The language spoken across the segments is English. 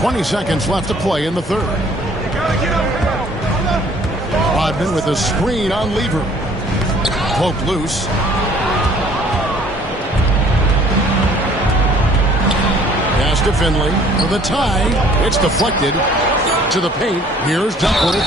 20 seconds left to play in the third. Rodman with a screen on Lever. Poked loose. Pass to Finley for the tie. It's deflected to the paint. Here's Duckworth.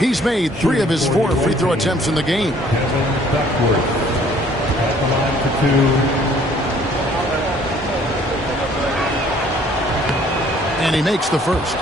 He's made 3 of his 4 free throw attempts in the game. And he makes the first.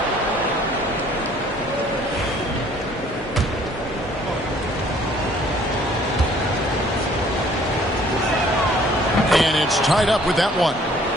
And it's tied up with that one.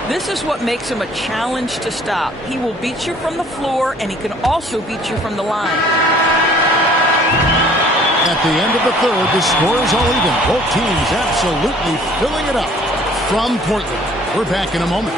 This is what makes him a challenge to stop. He will beat you from the floor, and he can also beat you from the line. At the end of the third, the score is all even. Both teams absolutely filling it up. From Portland, we're back in a moment.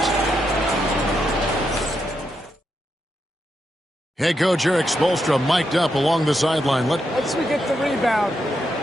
Head coach Eric Spoelstra mic'd up along the sideline. Once we get the rebound,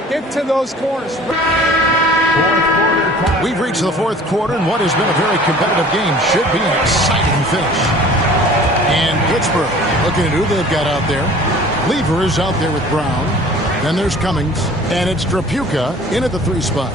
get to those corners. We've reached the fourth quarter, and what has been a very competitive game should be an exciting finish. And Pittsburgh, looking at who they've got out there. Lever is out there with Brown. Then there's Cummings, and it's Drapuka in at the 3 spot.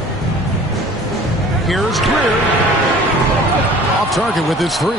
Here's Greer. Off target with his 3.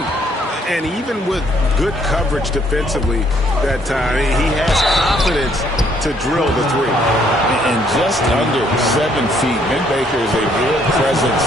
And even with good coverage defensively that time, he has confidence to drill the 3. And just under 7 feet, Ben Baker is a real presence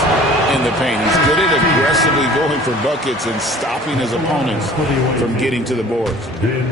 in the paint. He's good at aggressively going for buckets and stopping his opponents from getting to the boards.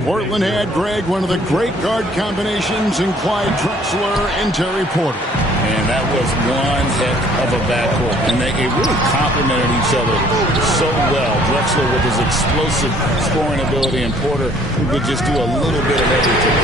Portland had, Greg, one of the great guard combinations in Clyde Drexler and Terry Porter. And that was one heck of a backcourt. And they really complemented each other so well. Drexler with his explosive scoring ability and Porter who could just do a little bit of everything.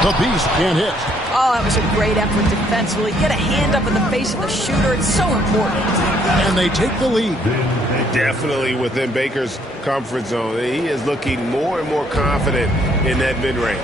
The Beast can't hit. Oh, that was a great effort defensively. Get a hand up in the face of the shooter. It's so important. And they take the lead. Definitely within Baker's comfort zone. He is looking more and more confident in that mid-range.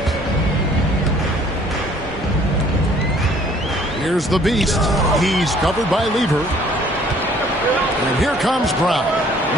Here's the Beast. He's covered by Lever. And here comes Brown,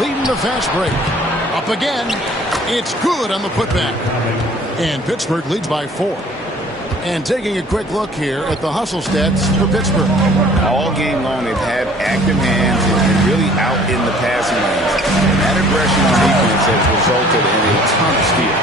leading the fast break. Up again. It's good on the putback. And Pittsburgh leads by 4. And taking a quick look here at the hustle stats for Pittsburgh. All game long, they've had active hands and really out in the passing lanes. And that aggression on defense has resulted in a ton of steals.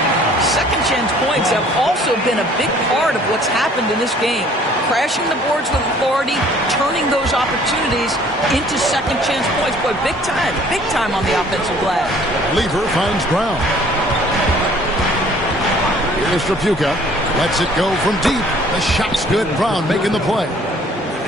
Second chance points have also been a big part of what's happened in this game. Crashing the boards with authority, turning those opportunities into second chance points. Boy, big time on the offensive glass. Lever finds Brown. Here's Drapuka. Lets it go from deep. The shot's good. Brown making the play.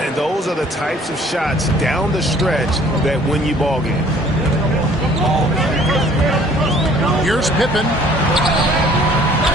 And those are the types of shots down the stretch that win you ball games. Here's Pippen.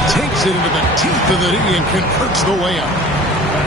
Takes it into the teeth of the knee and converts the layup.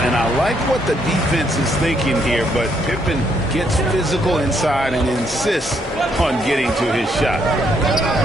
And I like what the defense is thinking here, but Pippen gets physical inside and insists on getting to his shot.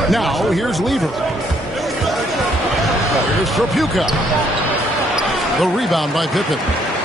Now, here's Lever. Here's Drapuka. The rebound by Pippen.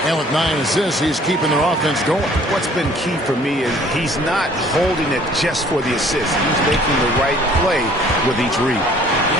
And with 9 assists, he's keeping their offense going. What's been key for me is he's not holding it just for the assist. He's making the right play with each read.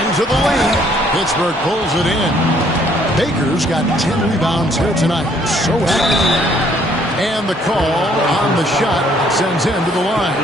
Into the lane. Pittsburgh pulls it in. Baker's got 10 rebounds here tonight. So happy. And the call on the shot sends him to the line.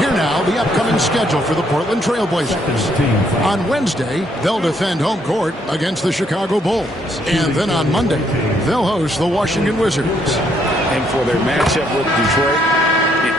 Here now, the upcoming schedule for the Portland Trailblazers. On Wednesday, they'll defend home court against the Chicago Bulls. And then on Monday, they'll host the Washington Wizards. And for their matchup with Detroit,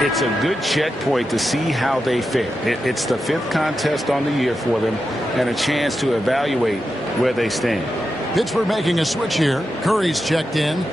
it's a good checkpoint to see how they fare. It's the 5th contest on the year for them and a chance to evaluate where they stand. Pittsburgh making a switch here. Curry's checked in.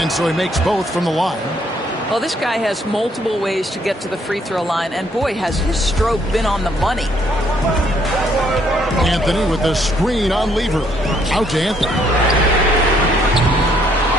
And so he makes both from the line. Well, this guy has multiple ways to get to the free throw line, and boy, has his stroke been on the money. Anthony with the screen on Lever. Out to Anthony.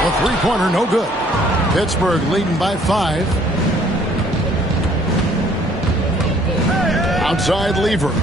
A three-pointer, no good. Pittsburgh leading by 5. Outside Lever.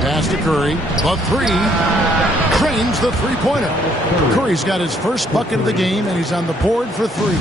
Pass to Curry. The three. Trains the three-pointer. Curry's got his first bucket of the game, and he's on the board for three.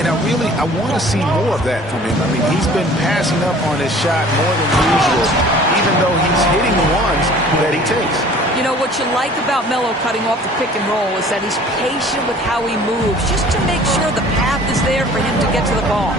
And I want to see more of that from him. I mean, he's been passing up on his shot more than usual, even though he's hitting the ones that he takes. You know, what you like about Melo cutting off the pick and roll is that he's patient with how he moves, just to make sure the path is there for him to get to the ball.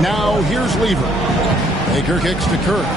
Now, here's Lever. Baker kicks to Curry.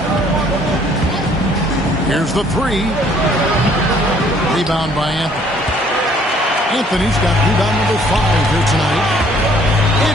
Here's the three. Rebound by Anthony. Anthony's got rebound number 5 here tonight.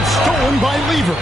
It's stolen by Lever.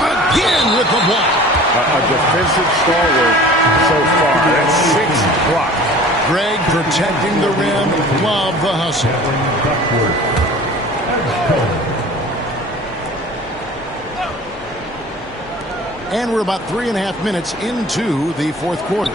Again with the block. A defensive stalwart so far. That's 6 blocks. Greg protecting the rim. Love the hustle. And we're about 3.5 minutes into the fourth quarter.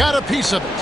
Got a piece of it.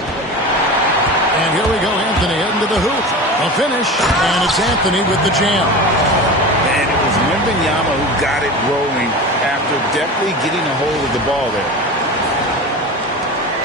And here we go, Anthony heading to the hoop. A finish, and it's Anthony with the jam. And it was Wembanyama who got it rolling after definitely getting a hold of the ball there.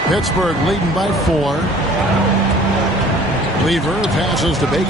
Pittsburgh leading by 4. Lever passes to Baker.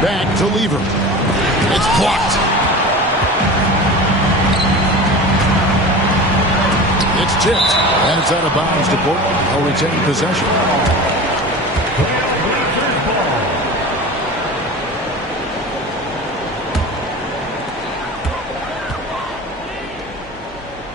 Back to Lever. It's blocked. It's tipped, and it's out of bounds to Portland. They'll retain possession.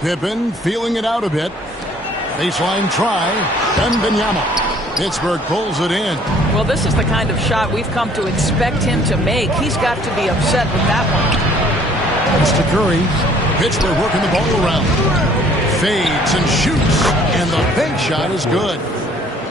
Pippen feeling it out a bit. Baseline try. Wembanyama. Pittsburgh pulls it in. Well, this is the kind of shot we've come to expect him to make. He's got to be upset with that one. It's to Curry. Pittsburgh working the ball around. Fades and shoots. And the bank shot is good.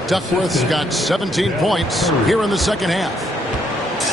Duckworth's got 17 points here in the second half.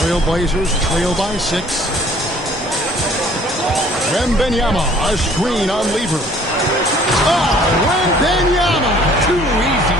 Trailblazers trail by 6. Wembanyama, a screen on Lever. Oh, Wembanyama, too easy.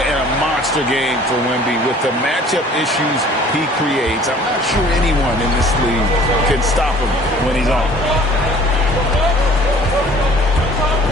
And a monster game for Wemby with the matchup issues he creates. I'm not sure anyone in this league can stop him when he's on.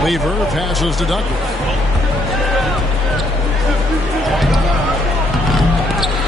Lever passes to Duckworth.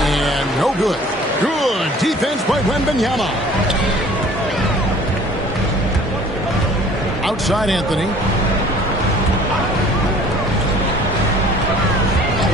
And no good. Good defense by Wembanyama. Outside Anthony.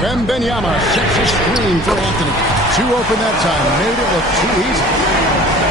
Wembanyama sets a screen for Anthony. Too open that time. Made it look too easy.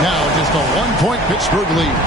Now just a 1-point Pittsburgh lead.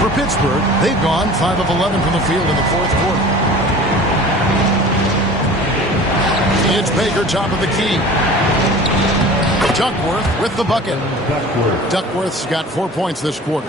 For Pittsburgh, they've gone 5 of 11 from the field in the fourth quarter. It's Baker, top of the key. Duckworth with the bucket. Duckworth's got 4 points this quarter.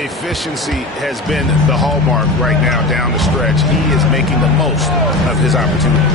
Efficiency has been the hallmark right now down the stretch. He is making the most of his opportunity.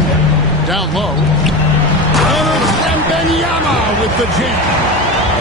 Down low. And it's Wembanyama with the jam.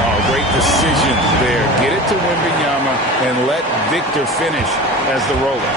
Oh, great decision there. Get it to Wembanyama and let Victor finish as the roller.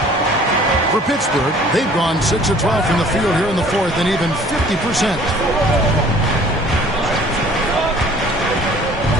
For Pittsburgh, they've gone 6 of 12 from the field here in the fourth and even 50%.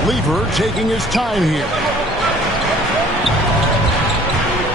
Lever taking his time here.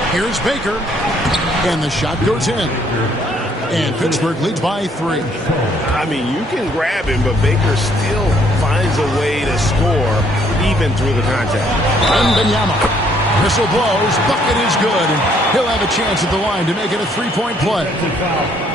Here's Baker, and the shot goes in. And Pittsburgh leads by 3. I mean, you can grab him, but Baker still finds a way to score even through the contact. Wembanyama. Whistle blows. Bucket is good. And he'll have a chance at the line to make it a 3-point play.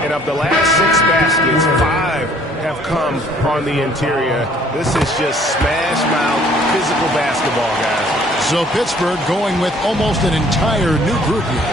And of the last 6 baskets, 5 have come on the interior. This is just smash mouth physical basketball, guys. So Pittsburgh going with almost an entire new group here.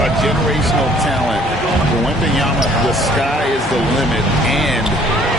A generational talent. For Wembanyama, the sky is the limit and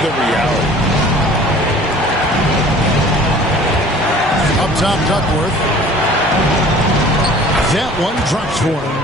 the reality. Up top, Duckworth. That one drops for him.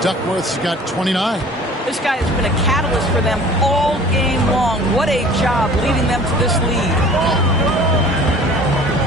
Duckworth's got 29. This guy has been a catalyst for them all game long. What a job leading them to this lead.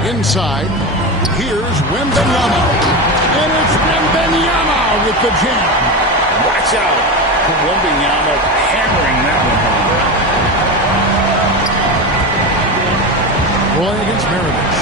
Inside, here's Wembanyama. And it's Wembanyama with the jam. Watch out. Wembanyama hammering that one home. Roy against Mariners.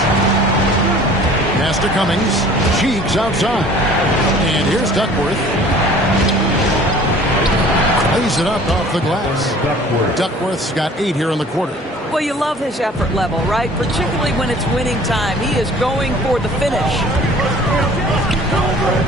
Pass to Cummings. Cheeks outside. And here's Duckworth. Lays it up off the glass. Duckworth's got 8 here in the quarter. Well, you love his effort level, right? Particularly when it's winning time. He is going for the finish.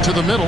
To the middle.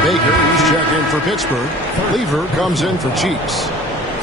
Baker, who's checked in for Pittsburgh. Lever comes in for Cheeks.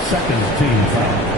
Second team foul.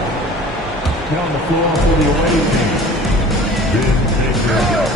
On the floor for the away team.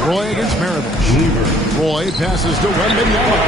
Roy against Maravich. Roy passes to Wembanyama.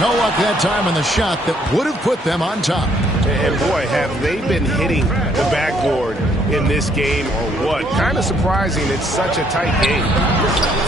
No luck that time on the shot that would have put them on top. And boy, have they been hitting the backboard in this game or what? Kind of surprising. It's such a tight game.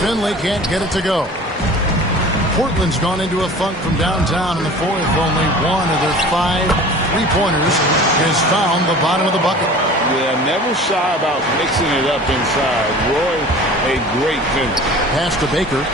Finley can't get it to go. Portland's gone into a funk from downtown in the fourth. Only one of their 5 3-pointers has found the bottom of the bucket. Yeah, never shy about mixing it up inside. Roy, a great finish. Pass to Baker.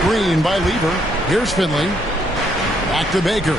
Screen by Lever. Here's Finley. Back to Baker.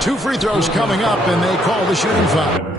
2 free throws coming up, and they call the shooting foul.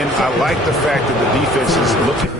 And I like the fact that the defense is looking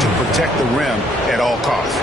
to protect the rim at all costs.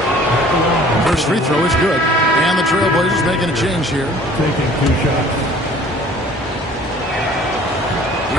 First free throw is good. And the Trailblazers making a change here. Taking 2 shots.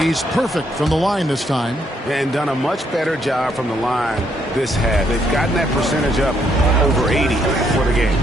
He's perfect from the line this time. And done a much better job from the line this half. They've gotten that percentage up over 80 for the game.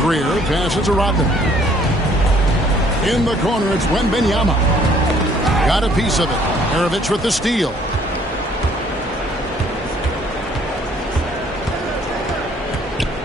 Greer passes to Rodman. In the corner, it's Wembanyama. Got a piece of it. Maravich with the steal.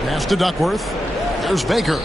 Pass to Duckworth. There's Baker.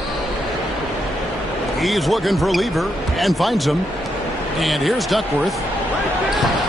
He's looking for Lever and finds him. And here's Duckworth.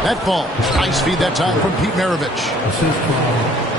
That falls. Nice feed that time from Pete Maravich.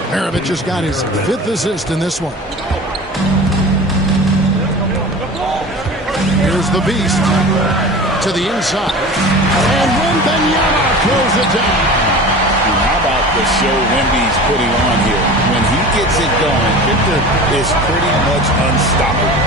Maravich has got his 5th assist in this one. Here's the beast to the inside. And Wembanyama throws it down. How about the show Wemby's putting on here? When he gets it going, Victor is pretty much unstoppable.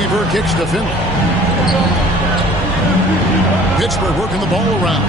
Lever kicks to Finley. Pittsburgh working the ball around.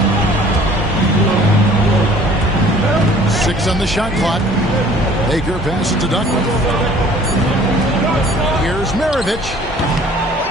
6 on the shot clock. Baker passes to Duckworth. Here's Maravich.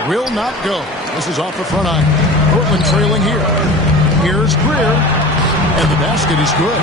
Will not go. This is off the front iron. Portland trailing here. Here's Greer. And the basket is good.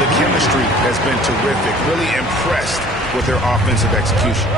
The chemistry has been terrific. Really impressed with their offensive execution.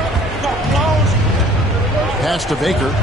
Pass to Baker.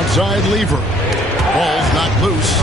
Outside Lever. Ball's not loose.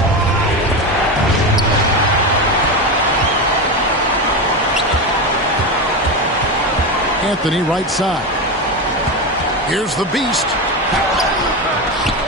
Anthony right side. Here's the beast.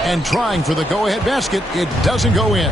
And trying for the go-ahead basket. It doesn't go in.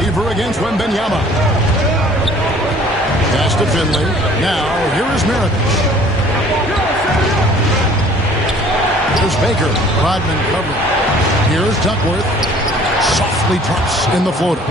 Lever against Wembanyama. Pass to Finley. Now, here is Maravich. Here's Baker. Rodman covering. Here's Duckworth. Softly drops in the floater.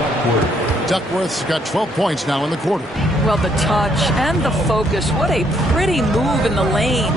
Duckworth's got 12 points now in the quarter. Well, the touch and the focus. What a pretty move in the lane.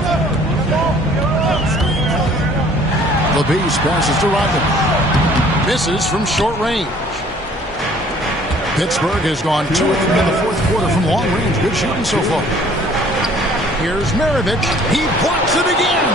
The beast passes to Rodman. Misses from short range. Pittsburgh has gone 2 of 3 in the fourth quarter from long range. Good shooting so far. Here's Maravich. He blocks it again.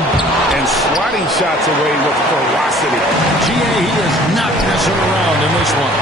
And swatting shots away with ferocity. He is not messing around in this one.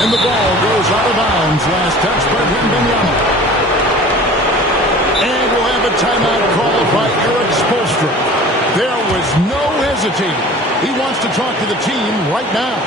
And the ball goes out of bounds. Last touch by Wembanyama. And we'll have a timeout called by Eric Spoelstra. There was no hesitating. He wants to talk to the team right now.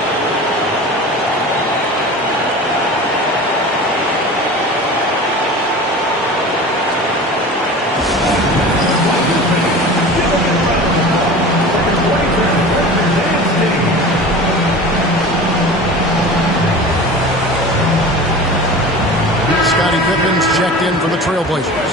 checked in for the Trailblazers.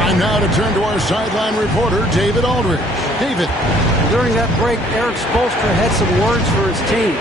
Time now to turn to our sideline reporter, David Aldridge. David. During that break, Eric Spoelstra had some words for his team.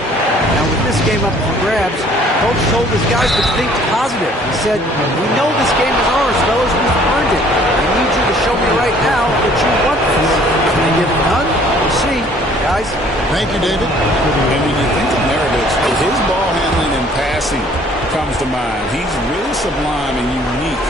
Now, with this game up for grabs, Coach told his guys to think positive. He said, "We know this game is ours, fellas. We've earned it. I need you to show me right now that you want this. Can they get it done? We'll see, guys." Thank you, David. And when you think of Maravich, his ball handling and passing comes to mind. He's really sublime and unique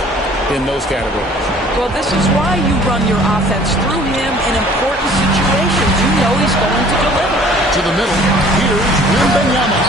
in those categories. Well, this is why you run your offense through him in important situations. You know he's going to deliver. To the middle, here's Wembanyama.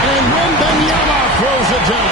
And Wembanyama throws it down.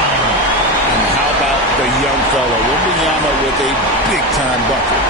And how about the young fellow, Wembanyama, with a big-time bucket.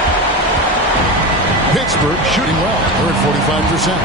Pittsburgh shooting well. They're at 45%.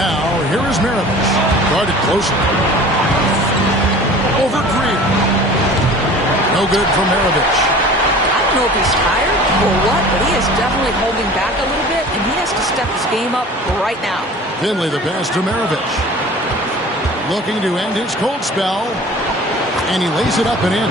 Now, here is Maravich. Guarded closer. Over Greer. No good for Maravich. I don't know if he's tired or what, but he is definitely holding back a little bit, and he has to step his game up right now. Finley the pass to Maravich. Looking to end his cold spell. And he lays it up and in.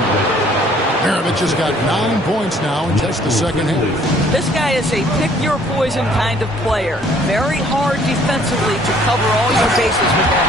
Maravich has got 9 points now in just the second half. This guy is a pick-your-poison kind of player. Very hard defensively to cover all your bases with him.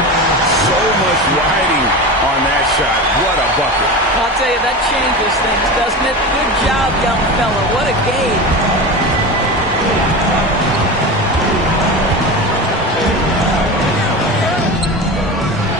So much riding on that shot. What a bucket. I'll tell you, that changes things, doesn't it? Good job, young fella. What a game.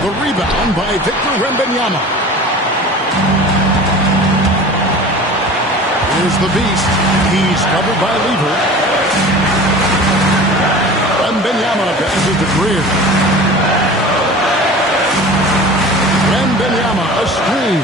The rebound by Victor Wembanyama. Here's the beast. He's covered by Lever. Wembanyama passes to Greer. Wembanyama, a screen.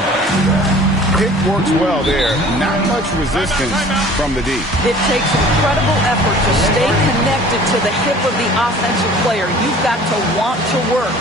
Pick works well there. Not much resistance from the D. It takes incredible effort to stay connected to the hip of the offensive player. You've got to want to work.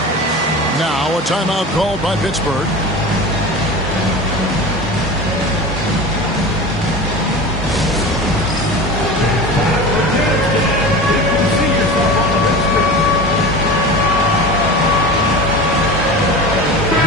Now a timeout called by Pittsburgh.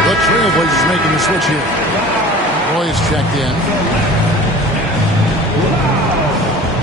The Trailblazers making the switch here. Roy's checked in.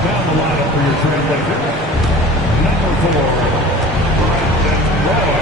Down the lineup for your Trailblazer. Number 4, Brandon Roy.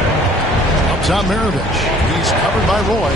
Up top, Maravich. He's covered by Roy.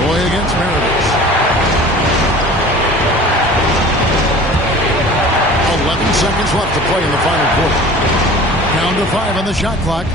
Roy against Maravich. 11 seconds left to play in the final quarter. Down to 5 on the shot clock.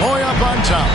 Roy up on top.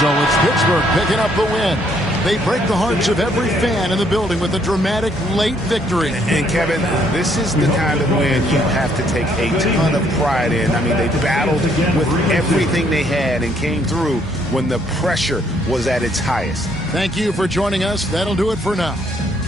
So it's Pittsburgh picking up the win. They break the hearts of every fan in the building with a dramatic late victory. And Kevin, this is the kind of win you have to take a ton of pride in. I mean, they battled with everything they had and came through when the pressure was at its highest. Thank you for joining us. That'll do it for now.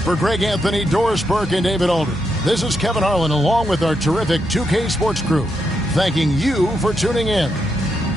For Greg Anthony, Doris Burke, and David Aldridge, this is Kevin Harlan along with our terrific 2K Sports crew, thanking you for tuning in.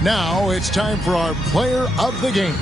Now it's time for our Player of the Game.